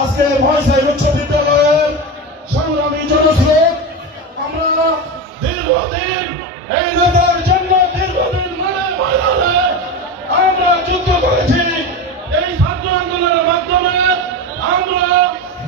আজকে ভয়সাই উচ্চ বিদ্যালয়ের সংগ্রামী জনস্রোত আমরা দীর্ঘদিন এই নেতার জন্য দীর্ঘদিন ময়দানে আমরা যুদ্ধ করেছি। এই ছাত্র আন্দোলনের মাধ্যমে আমরা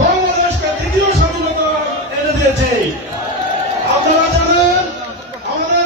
বাংলাদেশকে দ্বিতীয় স্বাধীনতা এনে দিয়েছি। আপনারা জানেন আমাদের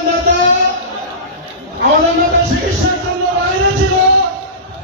নেতা চিকিৎসার জন্য বাইরে ছিল,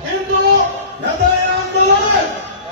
কিন্তু নেতা এই আন্দোলনে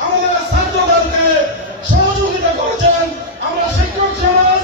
আমাদের ছাত্রদেরকে সহযোগিতা করেছেন। আমরা শিক্ষক সমাজ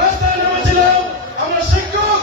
রাস্তায় নেমেছিলাম, আমরা শিক্ষক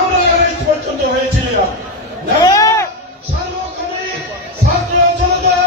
আমরা এই পর্যন্ত হয়েছিলাম। সার্বক্ষণিক ছাত্র জনতা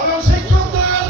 এবং শিক্ষকদের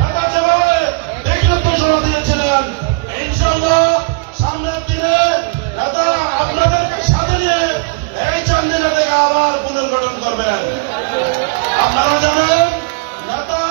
নেতা যেভাবে ব্যক্তিগত সভা দিয়েছিলেন, ইনশাআল্লাহ সামনের দিনে নেতা আপনাদেরকে সাথে নিয়ে এই চান্দিনা থেকে আবার পুনর্গঠন করবেন। আপনারা জানেন নেতা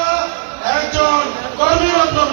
একজন কর্মী বান্ধব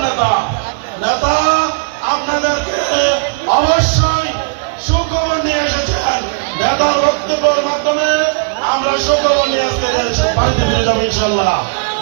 নেতা আপনাদেরকে অবশ্যই সুখবর নিয়ে এসেছেন। নেতার বক্তব্যের মাধ্যমে আমরা সুখবর নিয়ে আজকে বাড়িতে ফিরে যাবো ইনশাল্লাহ।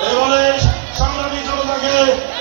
এই বলে সংগ্রামী জনতাকে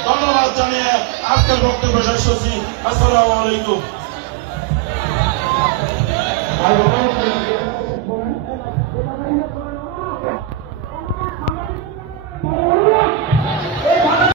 ধন্যবাদ জানিয়ে আজকের বক্তব্য শেষ করছি। আসসালামু আলাইকুম।